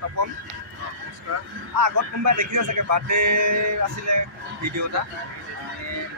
তপন আগত কোনোবাই দেখিছে চাগে বাৰ্থডে আছিলে ভিডিঅ' এটা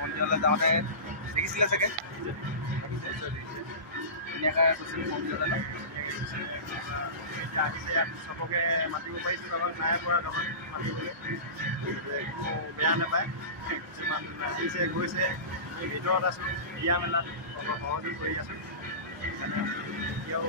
মন্দিৰলৈ যাওঁতে দেখিছিলে চাগে ধুনীয়াকৈ গৈছিল মন্দিৰলৈ আহিছে ইয়াত চবকে মাতিব পাৰিছোঁ লগত নাই পৰা লগত মাতিবলৈ বেয়া নাপায় কিছুমান আহিছে গৈছে আমি ভিতৰত আছোঁ বিয়া মেলাত সহযোগ কৰি আছোঁ এতিয়াও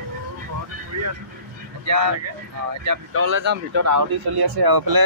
সহযোগ কৰি আছোঁ এতিয়া ভিতৰলৈ যাম ভিতৰত আৰতি চলি আছে আৰু এইফালে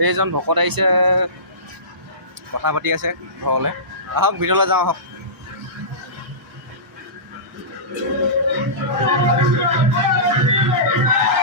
এইজন ভকত আহিছে কথা পাতি আছে ঘৰলৈ আহক ভিতৰলৈ যাওঁ আহক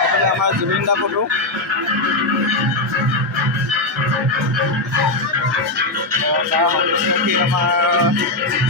এইফালে আমাৰ জুবিন দা ফটো তাৰ সংস্কৃতিত আমাৰ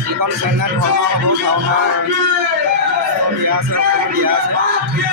যিখন চেন্নাইত ভাওনা হ'ব ভাওনাৰ দিয়া আছে দিয়া আছে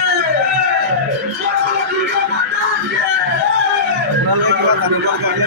আপোনালোকে কিবা জানিব পাৰিলে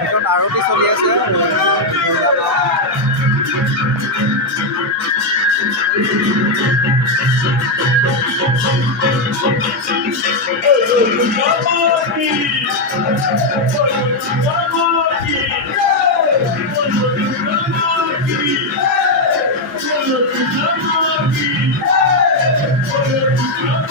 ভিতৰত আৰতি চলি আছে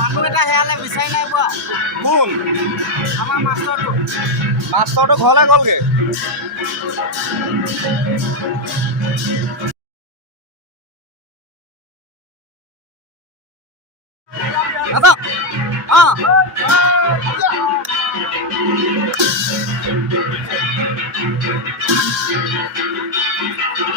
মানুহ এটা হেয়ালে বিচাৰি নাই পোৱা কোন আমাৰ মাষ্টৰটো ঘৰলৈ গ'লগৈ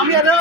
আমি এনে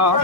हाँ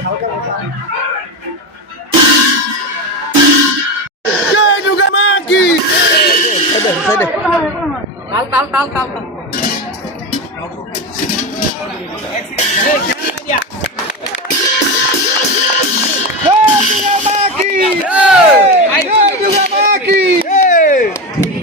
ताल ताल ताल ताल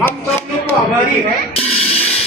हम सब लोग को आभारी है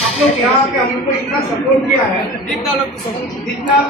आप लोग यहाँ पे हम लोग को इतना सपोर्ट किया है जितना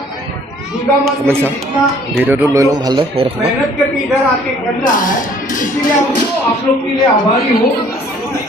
दुर्गा माँ जितना ভিডিঅ'টো লৈ লওঁ ভালদৰে এই ৰখা मेहनत करके इधर आके कर रहा है इसीलिए हम लोग आप लोग के लिए आभारी हूँ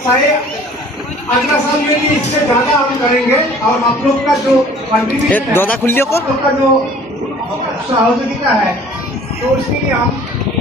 चाहे अगला साल में भी इससे ज्यादा हम करेंगे और आप लोग का जो कंट्रीब्यूशन है दरवाजा खुल दियो को आप लोग का जो सहयोगिता है तो उसके लिए हम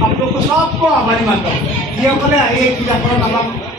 आप लोग को सबको आभारी मानता हूँ ये बोले एक जाफर नाम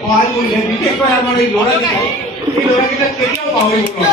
और कोई है विशेष করে আমার এই লোড়াকে কেউ পাওয়াই না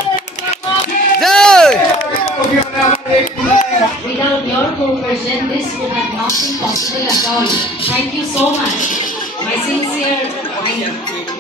Without your cooperation, this would have not been possible at all. Thank you so much. My sincere thank you.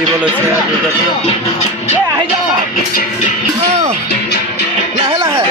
দিব লৈছে দুৰ্গা পূজা লাহে লাহে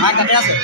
মাইক কাটি আছে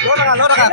লৈ থকা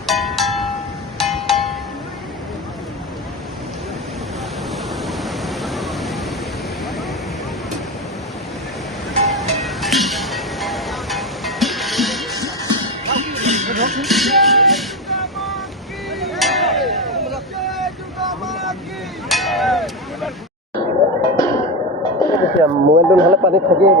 মোবাইলটো নহ'লে পানীত থাকি আহিব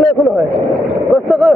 থাকিলে একো নহয় কষ্ট কৰ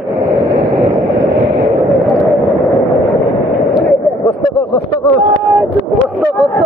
কষ্ট কৰ কষ্ট কৰ কষ্ট কষ্ট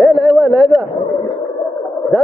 এ নাই যোৱা যা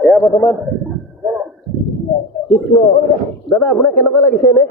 এয়া বৰ্তমান কৃষ্ণ দাদা আপোনাক কেনেকুৱা লাগিছে এনে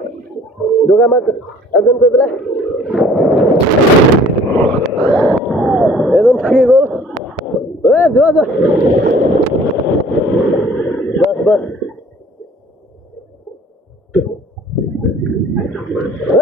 দুৰ্গা মাক অৰ্জন কৰি পেলাই এজন থাকি গ'ল যোৱা বাছ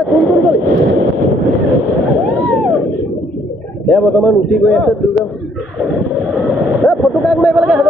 কোন গ'লি এয়া বৰ্তমান উঠি গৈ আছে দুৰ্গা ফটো কাক মাৰিব লাগে হ'ব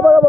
ৰ'ব